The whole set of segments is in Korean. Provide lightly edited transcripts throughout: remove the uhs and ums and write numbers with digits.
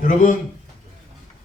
여러분,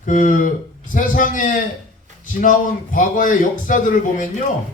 그 세상에 지나온 과거의 역사들을 보면요,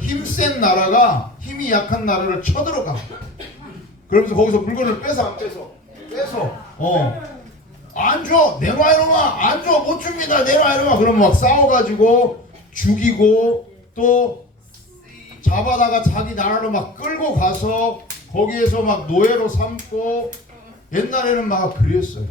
힘센 나라가 힘이 약한 나라를 쳐들어가. 그러면서 거기서 물건을 뺏어 안 뺏어 안 줘, 내놔 이놈아, 안 줘, 못 줍니다, 내놔 이놈아. 그러면 막 싸워가지고 죽이고, 또 잡아다가 자기 나라로 막 끌고 가서 거기에서 막 노예로 삼고. 옛날에는 막 그랬어요.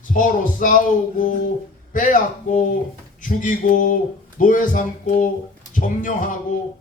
서로 싸우고 빼앗고 죽이고 노예 삼고 점령하고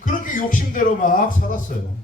그렇게 욕심대로 막 살았어요.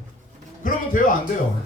그러면 돼요, 안 돼요?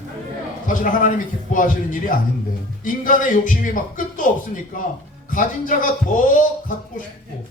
사실 하나님이 기뻐하시는 일이 아닌데, 인간의 욕심이 막 끝도 없으니까 가진 자가 더 갖고 싶고,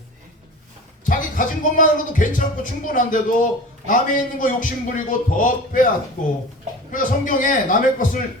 자기 가진 것만으로도 괜찮고 충분한데도 남의 있는 거 욕심 부리고 더 빼앗고. 그러니까 성경에 남의 것을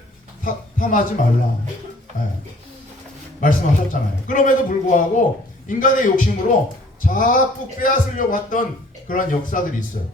탐하지 말라, 말씀하셨잖아요. 그럼에도 불구하고 인간의 욕심으로 자꾸 빼앗으려고 했던 그런 역사들이 있어요.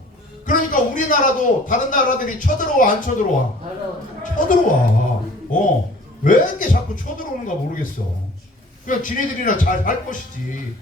그러니까 우리나라도 다른 나라들이 쳐들어와 안 쳐들어와? 쳐들어와. 왜 이렇게 자꾸 쳐들어오는가 모르겠어. 그냥 지네들이나 잘 할 것이지.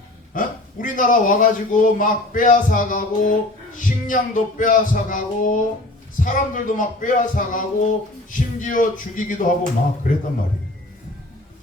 우리나라 와가지고 막 빼앗아가고, 식량도 빼앗아가고, 사람들도 막 빼앗아가고, 심지어 죽이기도 하고 막 그랬단 말이에요.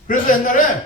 그래서 옛날에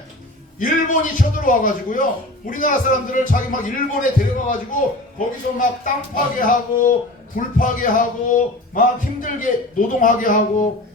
일본이 쳐들어와가지고요, 우리나라 사람들을 자기 막 일본에 데려가가지고 거기서 막 땅 파게 하고 불 파게 하고 막 힘들게 노동하게 하고,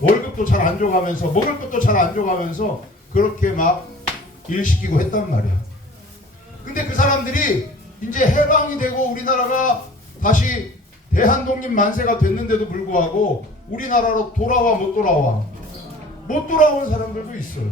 월급도 잘 안 줘가면서 먹을 것도 잘 안 줘가면서 그렇게 막 일시키고 했단 말이야. 근데 그 사람들이 이제 해방이 되고 우리나라가 다시 대한독립 만세가 됐는데도 불구하고 우리나라로 돌아와 못 돌아와? 못 돌아오는 사람들도 있어요.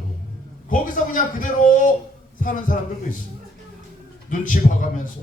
거기서 그냥 그대로 사는 사람들도 있어요. 눈치 봐가면서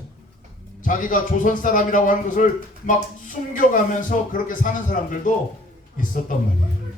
자기가 조선 사람이라고 하는 것을 막 숨겨가면서 그렇게 사는 사람들도 있었단 말이에요.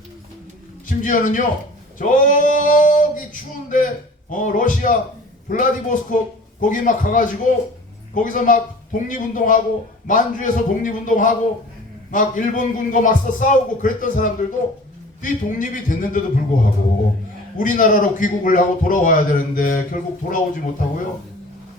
심지어는요, 저기 추운데 러시아 블라디보스토크 거기 막 가가지고 거기서 막 독립운동하고, 만주에서 독립운동하고 막 일본군과 맞서 싸우고 그랬던 사람들도 이 독립이 됐는데도 불구하고 우리나라로 귀국을 하고 돌아와야 되는데 결국 돌아오지 못하고요,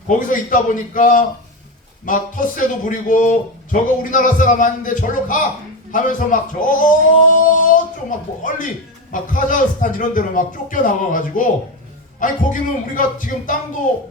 거기서 있다 보니까 막 텃세도 부리고, 저거 우리나라 사람 아닌데 절로 가 하면서 막 저쪽 막 멀리 막 카자흐스탄 이런 데로 막 쫓겨나가가지고, 아니 거기는 우리가 지금 땅도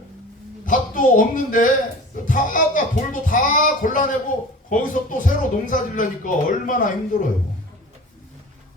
밭도 없는데 다 돌도 다 골라내고 거기서 또 새로 농사 지려니까 얼마나 힘들어요.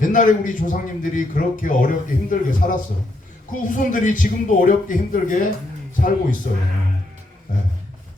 옛날에 우리 조상님들이 그렇게 어렵게 힘들게 살았어요. 그 후손들이 지금도 어렵게 힘들게 살고 있어요.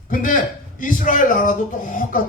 근데 이스라엘 나라도 똑같아.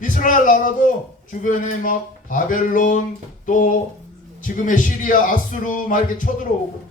이스라엘 나라도 주변에 막 바벨론, 또 지금의 시리아, 아수르 막 이렇게 쳐들어오고,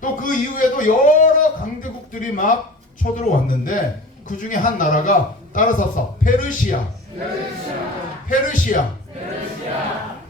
또 그 이후에도 여러 강대국들이 막 쳐들어왔는데 그 중에 한 나라가 따라서 페르시아.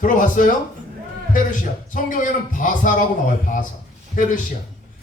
들어봤어요? 페르시아. 성경에는 바사라고 나와요. 바사. 페르시아.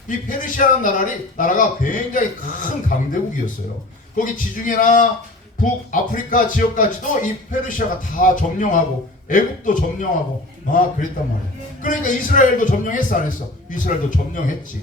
이 페르시아라는 나라가 굉장히 큰 강대국이었어요. 거기 지중해나 북아프리카 지역까지도 이 페르시아가 다 점령하고, 애국도 점령하고 막 그랬단 말이에요. 그러니까 이스라엘도 점령했어, 안 했어? 이스라엘도 점령했지.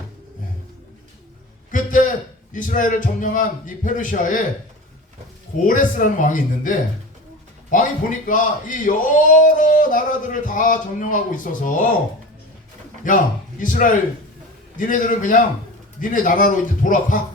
그때 이스라엘을 점령한 이 페르시아에 고레스라는 왕이 있는데, 왕이 보니까 이 여러 나라들을 다 점령하고 있어서, 야 이스라엘, 니네들은 그냥 니네 나라로 이제 돌아가.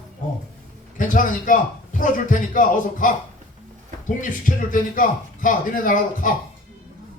괜찮으니까 풀어줄 테니까 어서 가. 독립시켜줄 테니까 가. 니네 나라로 가.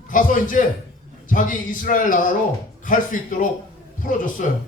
가서 이제 자기 이스라엘 나라로 갈 수 있도록 풀어줬어요.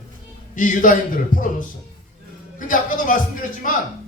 이 유다인들을 풀어줬어요. 근데 아까도 말씀드렸지만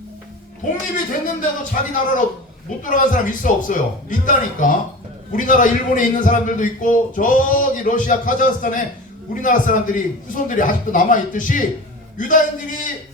독립이 됐는데도 자기 나라로 못 돌아간 사람 있어 없어요? 있다니까. 우리나라 일본에 있는 사람들도 있고, 저기 러시아 카자흐스탄에 우리나라 사람들이, 후손들이 아직도 남아있듯이 유다인들이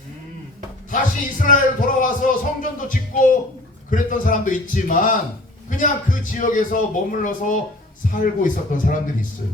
다시 이스라엘 돌아와서 성전도 짓고 그랬던 사람도 있지만, 그냥 그 지역에서 머물러서 살고 있었던 사람들이 있어요.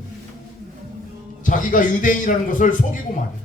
자기가 유대인이라는 것을 속이고 말이에요.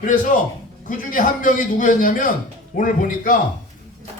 그래서 그 중에 한 명이 누구였냐면, 오늘 보니까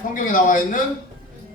성경에 나와 있는,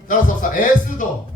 따라서 에스더.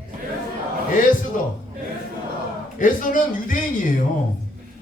에스더는 유대인이에요.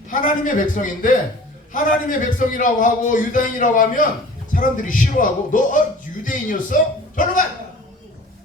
하나님의 백성인데 하나님의 백성이라고 하고 유대인이라고 하면 사람들이 싫어하고 너 유대인이었어? 저리 가!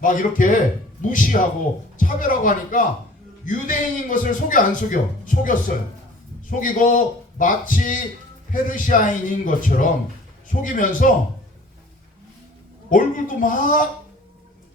막 이렇게 무시하고 차별하고 하니까 유대인인 것을 속여 안 속여? 속였어요. 속이고 마치 페르시아인인 것처럼 속이면서 얼굴도 막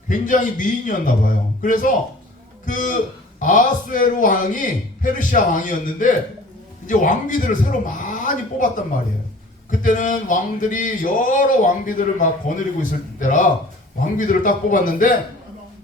굉장히 미인이었나 봐요. 그래서 그 아하수에로 왕이 페르시아 왕이었는데 이제 왕비들을 새로 많이 뽑았단 말이에요. 그때는 왕들이 여러 왕비들을 막 거느리고 있을 때라 왕비들을 딱 뽑았는데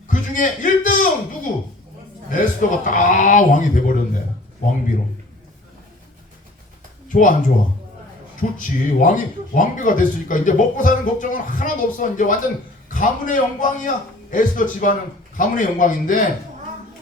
그 중에 1등 누구? 에스더가 딱 왕이 돼버렸네. 왕비로. 좋아 안 좋아? 좋지. 왕비가 됐으니까 이제 먹고 사는 걱정은 하나도 없어. 이제 완전 가문의 영광이야. 에스더 집안은 가문의 영광인데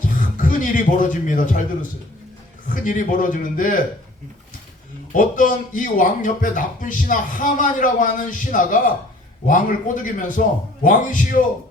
참 큰 일이 벌어집니다. 잘 들었어요. 큰 일이 벌어지는데 어떤 이 왕 옆에 나쁜 신하 하만이라고 하는 신하가 왕을 꼬드기면서 왕이시여,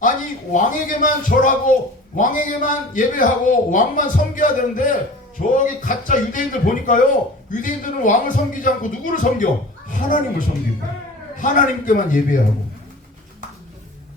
아니 왕에게만 절하고 왕에게만 예배하고 왕만 섬겨야 되는데 저기 가짜 유대인들 보니까요, 유대인들은 왕을 섬기지 않고 누구를 섬겨? 하나님을 섬기고 하나님께만 예배하고.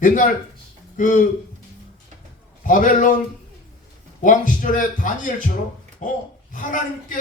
옛날 그 바벨론 왕 시절에 다니엘처럼 하나님께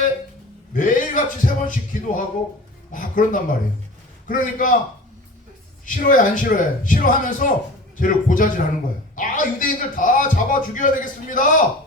매일같이 3번씩 기도하고 막 그런단 말이에요. 그러니까 싫어해 안 싫어해? 싫어하면서 쟤를 고자질하는 거예요. 아, 유대인들 다 잡아 죽여야 되겠습니다.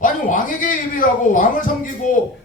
아니 왕에게 예배하고 왕을 섬기고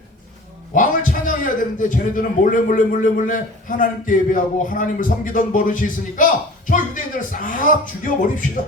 왕을 찬양해야 되는데 쟤네들은 몰래 하나님께 예배하고 하나님을 섬기던 버릇이 있으니까 저 유대인들을 싹 죽여버립시다.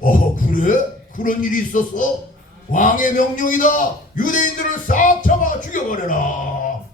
그래? 그런 일이 있었어? 왕의 명령이다. 유대인들을 싹 잡아 죽여버려라.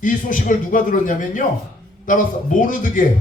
이 소식을 누가 들었냐면요, 따라서 모르드게.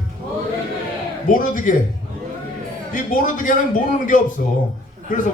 이 모르드게는 모르는 게 없어. 그래서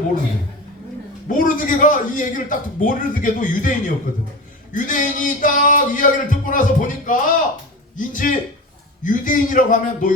모르드게가 이 얘기를 딱 듣고, 모르드게도 유대인이었거든. 유대인이 딱 이야기를 듣고 나서 보니까 이제 유대인이라고 하면 너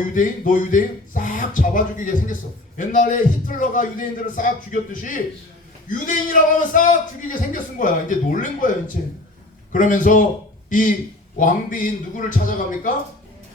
유대인 싹 잡아 죽이게 생겼어. 옛날에 히틀러가 유대인들을 싹 죽였듯이 유대인이라고 하면 싹 죽이게 생겼은 거야. 이제 놀란 거야 이제. 그러면서 이 왕비인 누구를 찾아갑니까?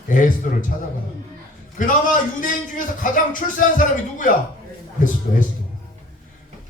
에스더를 찾아가. 그나마 유대인 중에서 가장 출세한 사람이 누구야? 에스더.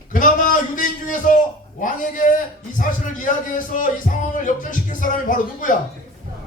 그나마 유대인 중에서 왕에게 이 사실을 이야기해서 이 상황을 역전시킬 사람이 바로 누구야?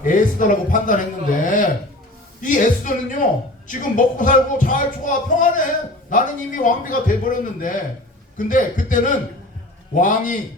에스더라고 판단했는데 이 에스더는요, 지금 먹고 살고 잘 좋아 평안해. 나는 이미 왕비가 돼버렸는데, 근데 그때는 왕이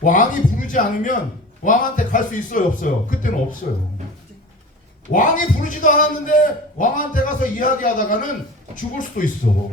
부르지 않으면 왕한테 갈 수 있어요 없어요? 그때는 없어요. 왕이 부르지도 않았는데 왕한테 가서 이야기하다가는 죽을 수도 있어.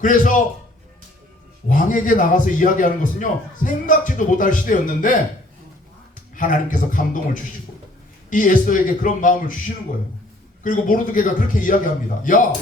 그래서 왕에게 나가서 이야기하는 것은요, 생각지도 못할 시대였는데 하나님께서 감동을 주시고 이 에스더에게 그런 마음을 주시는 거예요. 그리고 모르드게가 그렇게 이야기합니다. 야,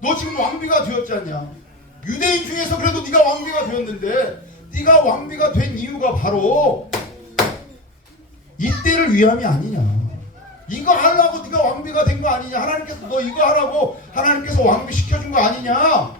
너 지금 왕비가 되었지 않냐? 유대인 중에서 그래도 네가 왕비가 되었는데, 네가 왕비가 된 이유가 바로 이때를 위함이 아니냐. 이거 하려고 네가 왕비가 된 거 아니냐. 하나님께서 너 이거 하라고 하나님께서 왕비 시켜준 거 아니냐.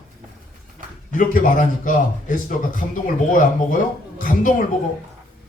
이렇게 말하니까 에스더가 감동을 먹어요 안 먹어요? 감동을 먹어.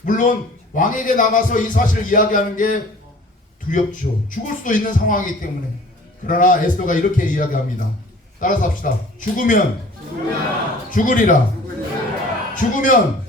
물론 왕에게 나가서 이 사실을 이야기하는 게 두렵죠. 죽을 수도 있는 상황이기 때문에. 그러나 에스더가 이렇게 이야기합니다. 따라서 합시다. 죽으면 죽으리라. 죽으면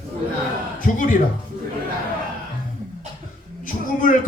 죽으리라. 죽음을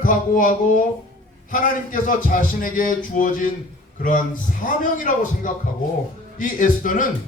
각오하고 하나님께서 자신에게 주어진 그러한 사명이라고 생각하고, 이 에스더는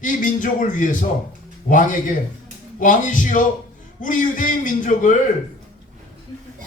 이 민족을 위해서 왕에게, 왕이시여 우리 유대인 민족을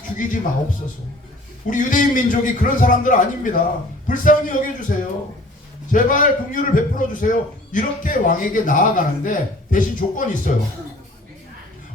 죽이지 마옵소서. 우리 유대인 민족이 그런 사람들 아닙니다. 불쌍히 여겨주세요. 제발 긍휼을 베풀어 주세요. 이렇게 왕에게 나아가는데 대신 조건이 있어요.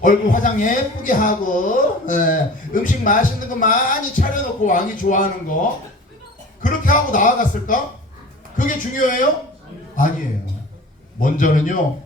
얼굴 화장 예쁘게 하고 음식 맛있는 거 많이 차려놓고 왕이 좋아하는 거 그렇게 하고 나아갔을까? 그게 중요해요? 아니에요. 먼저는요,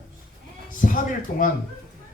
3일 동안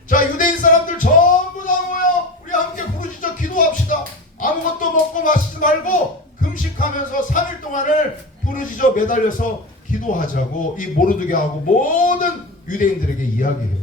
자, 유대인 사람들 전부 다 모여 우리 함께 부르짖어 기도합시다. 아무것도 먹고 마시지 말고 금식하면서 3일 동안을 부르짖어 매달려서 기도하자고 이 모르드게하고 모든 유대인들에게 이야기해요.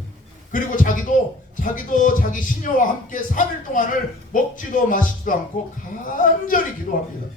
그리고 자기도 자기 시녀와 함께 3일 동안을 먹지도 마시지도 않고 간절히 기도합니다.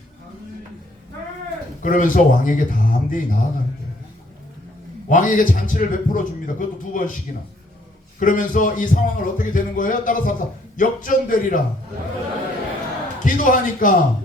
그러면서 왕에게 담대히 나아가는 거예요. 왕에게 잔치를 베풀어 줍니다. 그것도 2번씩이나. 그러면서 이 상황을 어떻게 되는 거예요? 따라서 합시다. 역전되리라. 기도하니까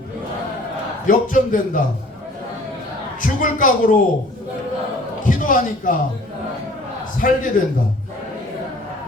역전된다. 죽을 각오로 기도하니까 살게 된다.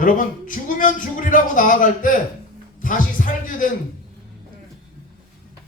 여러분, 죽으면 죽으리라고 나아갈 때 다시 살게 된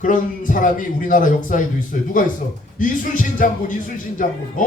그런 사람이 우리나라 역사에도 있어요. 누가 있어? 이순신 장군. 이순신 장군.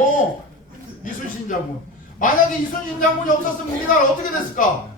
만약에 이순신 장군이 없었으면 우리나라 어떻게 됐을까?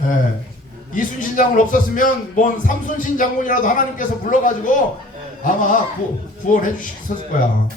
네. 이순신 장군 없었으면 뭔 삼순신 장군이라도 하나님께서 불러가지고 아마 구원해 주셨을 거야.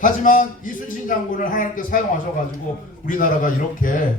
하지만 이순신 장군을 하나님께 사용하셔가지고 우리나라가 이렇게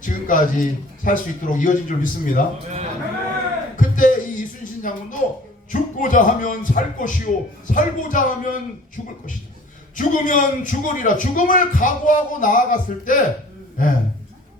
지금까지 살 수 있도록 이어진 줄 믿습니다. 그때 이 이순신 장군도 죽고자 하면 살 것이요 살고자 하면 죽을 것이다. 죽으면 죽으리라. 죽음을 각오하고 나아갔을 때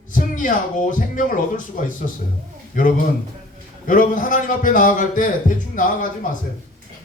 승리하고 생명을 얻을 수가 있었어요. 여러분 하나님 앞에 나아갈 때 대충 나아가지 마세요.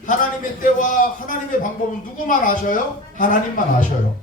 하나님의 때와 하나님의 방법은 누구만 아셔요? 하나님만 아셔요.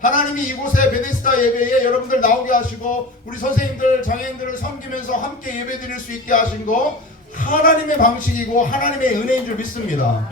하나님이 이곳에 베데스다 예배에 여러분들 나오게 하시고 우리 선생님들 장애인들을 섬기면서 함께 예배 드릴 수 있게 하신 거 하나님의 방식이고 하나님의 은혜인 줄 믿습니다.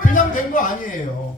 그냥 된 거 아니에요.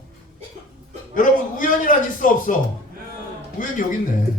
여러분, 우연이란 있어 없어? 우연이 여기 있네.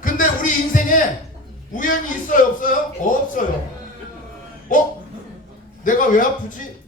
근데 우리 인생에 우연이 있어요 없어요? 없어요. 내가 왜 아프지?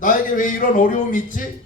나에게 왜 이런 어려움이 있지?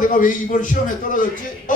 내가 왜 이번 시험에 떨어졌지?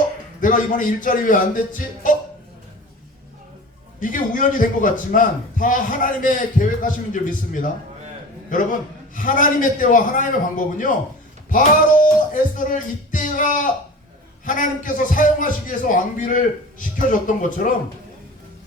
내가 이번에 일자리 왜 안 됐지? 이게 우연이 된 것 같지만 다 하나님의 계획하심인 줄 믿습니다. 여러분, 하나님의 때와 하나님의 방법은요, 바로 에스더를 이때가 하나님께서 사용하시기 위해서 왕비를 시켜줬던 것처럼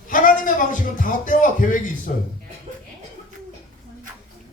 하나님의 방식은 다 때와 계획이 있어요.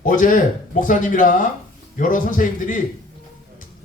어제 목사님이랑 여러 선생님들이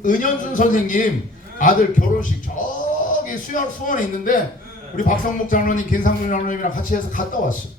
은현순 선생님 아들 결혼식 저기 수원에 있는데 우리 박성목 장로님, 김상준 장로님이랑 같이 해서 갔다 왔어.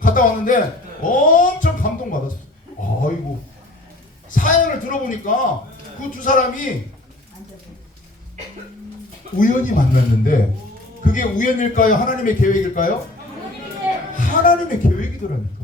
갔다 왔는데 엄청 감동받았어. 아이고, 사연을 들어보니까 그 두 사람이 우연히 만났는데 그게 우연일까요? 하나님의 계획일까요? 하나님의 계획이더라니까.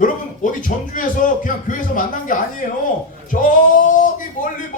여러분, 어디 전주에서 그냥 교회에서 만난 게 아니에요. 저기 멀리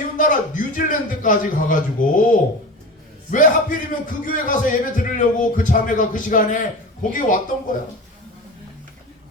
이웃나라 뉴질랜드까지 가가지고 왜 하필이면 그 교회 가서 예배 드리려고 그 자매가 그 시간에 거기에 왔던 거야.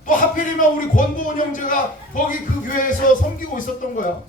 또 하필이면 우리 권도원 형제가 거기 그 교회에서 섬기고 있었던 거야.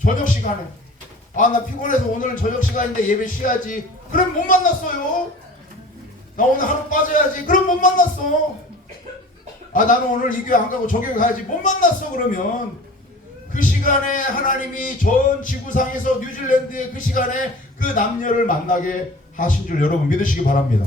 저녁 시간에 나 피곤해서 오늘 저녁 시간인데 예배 쉬어야지. 그럼 못 만났어요. 나 오늘 하루 빠져야지. 그럼 못 만났어. 나는 오늘 이 교회 안 가고 저 교회 가야지. 못 만났어. 그러면 그 시간에 하나님이 전 지구상에서 뉴질랜드의 그 시간에 그 남녀를 만나게 하신 줄 여러분 믿으시기 바랍니다.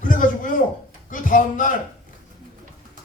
그래가지고요, 그 다음날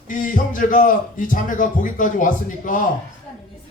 이 형제가, 이 자매가 거기까지 왔으니까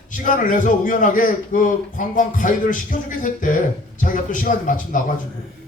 시간을 내서 우연하게 그 관광 가이드를 시켜주게 됐대. 자기가 또 시간이 마침 나가지고.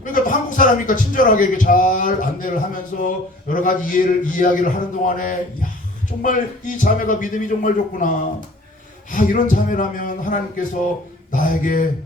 그러니까 또 한국 사람이니까 친절하게 이렇게 잘 안내를 하면서 여러 가지 이야기를 하는 동안에, 야, 정말 이 자매가 믿음이 정말 좋구나. 이런 자매라면 하나님께서 나에게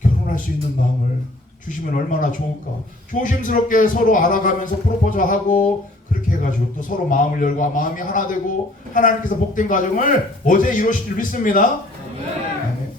결혼할 수 있는 마음을 주시면 얼마나 좋을까. 조심스럽게 서로 알아가면서 프로포즈하고 그렇게 해가지고 또 서로 마음을 열고 마음이 하나 되고 하나님께서 복된 가정을 어제 이루실 줄 믿습니다. 네.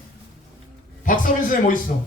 박서민 선생님 뭐 있어?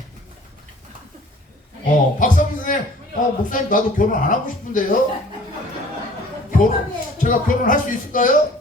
박서민 선생님, 목사님 나도 결혼 안 하고 싶은데요. 제가 결혼할 수 있을까요?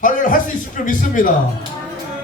할렐루야, 할 수 있을 줄 믿습니다.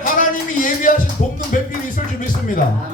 하나님이 예비하신 돕는 뱃길이 있을 줄 믿습니다.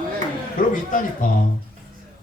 여러분, 있다니까.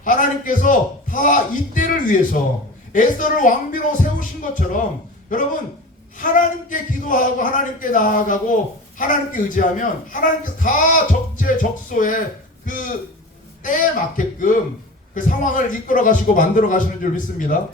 하나님께서 다 이때를 위해서 에스더를 왕비로 세우신 것처럼 여러분, 하나님께 기도하고 하나님께 나아가고 하나님께 의지하면 하나님께서 다 적재적소에 그 때에 맞게끔 그 상황을 이끌어 가시고 만들어 가시는 줄 믿습니다.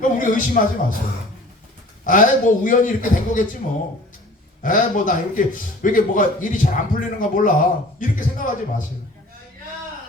그러니까 우리 의심하지 마세요. 아이 뭐 우연히 이렇게 된 거겠지 뭐. 에이 뭐 나 이렇게 왜 이게 뭐가 일이 잘 안 풀리는가 몰라. 이렇게 생각하지 마세요.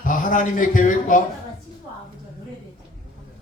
다 하나님의 계획과.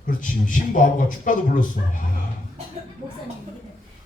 그렇지. 신부 아버가 축가도 불렀어.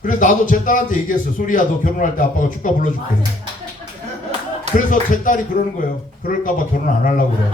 그래서 나도 제 딸한테 얘기했어. 소리야 너 결혼할 때 아빠가 축가 불러줄게. 그래서 제 딸이 그러는 거예요. 그럴까봐 결혼 안 하려고 그래.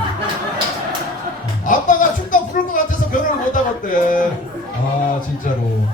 아빠가 축가 부를 것 같아서 결혼을 못 하겠대. 아 진짜로.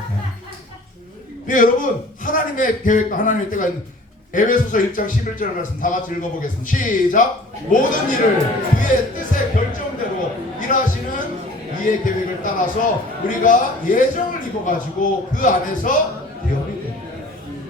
네, 여러분 하나님의 계획과 하나님의 때가 있는 에베소서 1장 11절 말씀 다 같이 읽어보겠습니다. 시작. 모든 일을 그의 뜻의 결정대로 일하시는 이의 계획을 따라서 우리가 예정을 입어가지고 그 안에서 기업이 됩니다.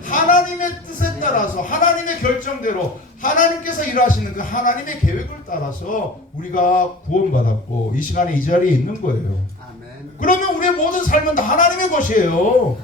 하나님의 뜻에 따라서 하나님의 결정대로 하나님께서 일하시는 그 하나님의 계획을 따라서 우리가 구원받았고 이 시간에 이 자리에 있는 거예요. 아멘. 그러면 우리의 모든 삶은 다 하나님의 것이에요.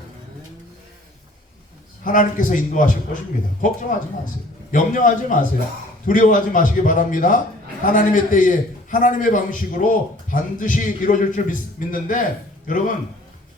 하나님께서 인도하실 것입니다. 걱정하지 마세요. 염려하지 마세요. 두려워하지 마시기 바랍니다. 하나님의 때에 하나님의 방식으로 반드시 이루어질 줄 믿는데 여러분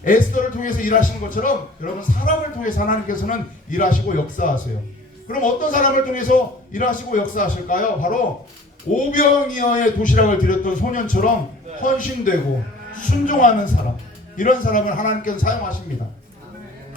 에스더를 통해서 일하시는 것처럼 여러분 사람을 통해서 하나님께서는 일하시고 역사하세요. 그럼 어떤 사람을 통해서 일하시고 역사하실까요? 바로 오병이어의 도시락을 드렸던 소년처럼 헌신되고 순종하는 사람, 이런 사람을 하나님께서 사용하십니다.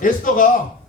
에스더가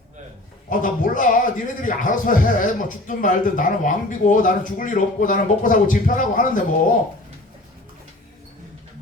나 몰라. 니네들이 알아서 해. 뭐 죽든 말든 나는 왕비고 나는 죽을 일 없고 나는 먹고 사고 지금 편하고 하는데 뭐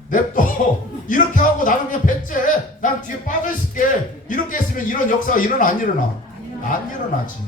냅둬. 이렇게 하고 나는 그냥 배째. 난 뒤에 빠져 있을게. 이렇게 했으면 이런 역사가 일어나 안 일어나? 안 일어나지.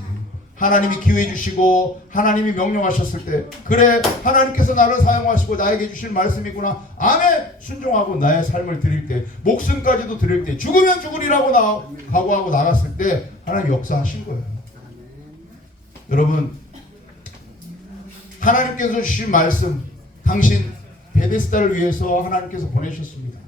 하나님이 기회 주시고 하나님이 명령하셨을 때 그래 하나님께서 나를 사용하시고 나에게 주실 말씀이구나. 아멘. 순종하고 나의 삶을 드릴 때 목숨까지도 드릴 때 죽으면 죽으리라고 각오하고 나갔을 때 하나님 역사하신 거예요. 여러분 하나님께서 주신 말씀 당신 베데스다를 위해서 하나님께서 보내셨습니다.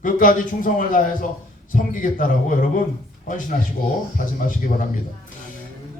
끝까지 충성을 다해서 섬기겠다라고 여러분 헌신하시고 다짐하시기 바랍니다.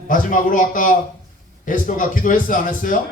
마지막으로 아까 에스더가 기도했어요 안 했어요?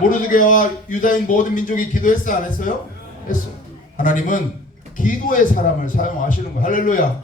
모르드게와 유다인 모든 민족이 기도했어요 안 했어요? 했어요. 하나님은 기도의 사람을 사용하시는 거예요. 할렐루야.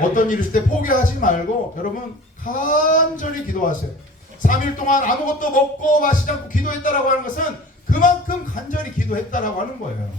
어떤 일 있을 때 포기하지 말고 여러분 간절히 기도하세요. 3일 동안 아무것도 먹고 마시지 않고 기도했다라고 하는 것은 그만큼 간절히 기도했다라고 하는 거예요.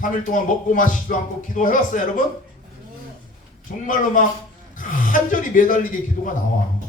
3일 동안 먹고 마시지도 않고 기도해왔어요 여러분? 정말로 막 간절히 매달리게 기도가 나와.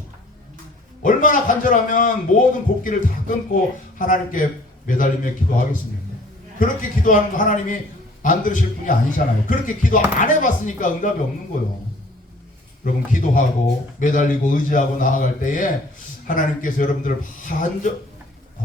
얼마나 간절하면 모든 곡기를 다 끊고 하나님께 매달리며 기도하겠습니까? 그렇게 기도하는 거 하나님이 안 들으실 분이 아니잖아요. 그렇게 기도 안 해봤으니까 응답이 없는 거예요. 여러분 기도하고 매달리고 의지하고 나아갈 때에 하나님께서 여러분들을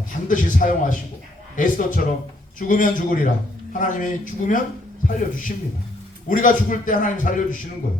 반드시 사용하시고 에스더처럼 죽으면 죽으리라. 하나님이 죽으면 살려주십니다. 우리가 죽을 때 하나님 살려주시는 거예요.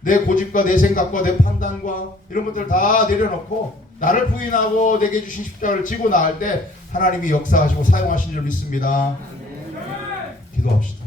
내 고집과 내 생각과 내 판단과 이런 것들 다 내려놓고 나를 부인하고 내게 주신 십자가를 지고 나갈 때 하나님이 역사하시고 사용하신 줄 믿습니다. 기도합시다.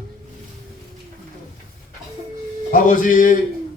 아버지,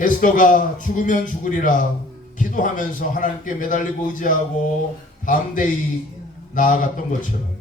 에스더가 죽으면 죽으리라 기도하면서 하나님께 매달리고 의지하고 담대히 나아갔던 것처럼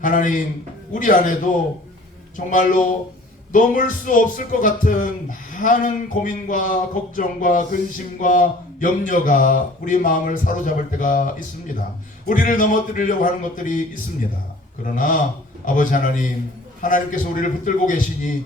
하나님 우리 안에도 정말로 넘을 수 없을 것 같은 많은 고민과 걱정과 근심과 염려가 우리 마음을 사로잡을 때가 있습니다. 우리를 넘어뜨리려고 하는 것들이 있습니다. 그러나 아버지 하나님, 하나님께서 우리를 붙들고 계시니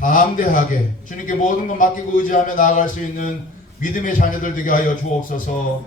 담대하게 주님께 모든 것 맡기고 의지하며 나아갈 수 있는 믿음의 자녀들 되게 하여 주옵소서.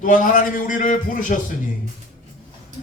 또한 하나님이 우리를 부르셨으니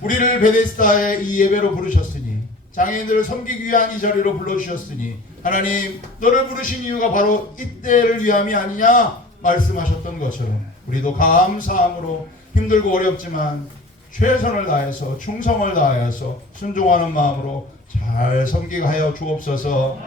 우리를 베데스다의 이 예배로 부르셨으니 장애인들을 섬기기 위한 이 자리로 불러주셨으니 하나님 너를 부르신 이유가 바로 이때를 위함이 아니냐 말씀하셨던 것처럼 우리도 감사함으로 힘들고 어렵지만 최선을 다해서 충성을 다해서 순종하는 마음으로 잘 섬기게 하여 주옵소서.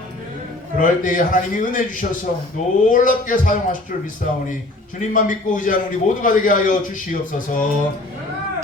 그럴 때에 하나님이 은혜 주셔서 놀랍게 사용하실 줄 믿사오니 주님만 믿고 의지하는 우리 모두가 되게 하여 주시옵소서.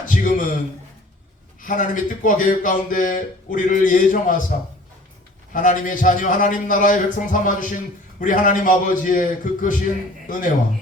지금은 하나님의 뜻과 계획 가운데 우리를 예정하사 하나님의 자녀 하나님 나라의 백성 삼아주신 우리 하나님 아버지의 그 크신 은혜와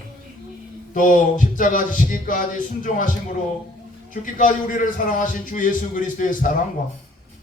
또 십자가 지시기까지 순종하심으로 죽기까지 우리를 사랑하신 주 예수 그리스도의 사랑과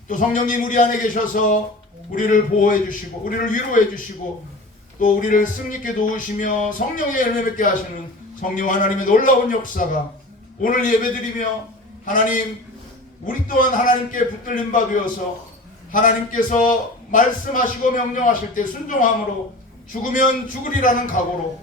또 성령님 우리 안에 계셔서 우리를 보호해 주시고 우리를 위로해 주시고 또 우리를 승리케 도우시며 성령의 열매 맺게 하시는 성령 하나님의 놀라운 역사가 오늘 예배드리며 하나님 우리 또한 하나님께 붙들림 바 되어서 하나님께서 말씀하시고 명령하실 때 순종함으로 죽으면 죽으리라는 각오로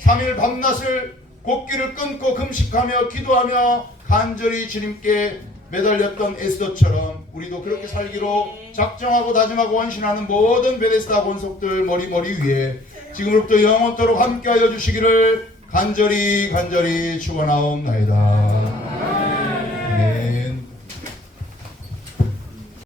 3일 밤낮을 곡기를 끊고 금식하며 기도하며 간절히 주님께 매달렸던 에스더처럼 우리도 그렇게 살기로 작정하고 다짐하고 원신하는 모든 베데스다 권속들 머리 위에 지금부터 영원토록 함께하여 주시기를 간절히 축원하옵나이다.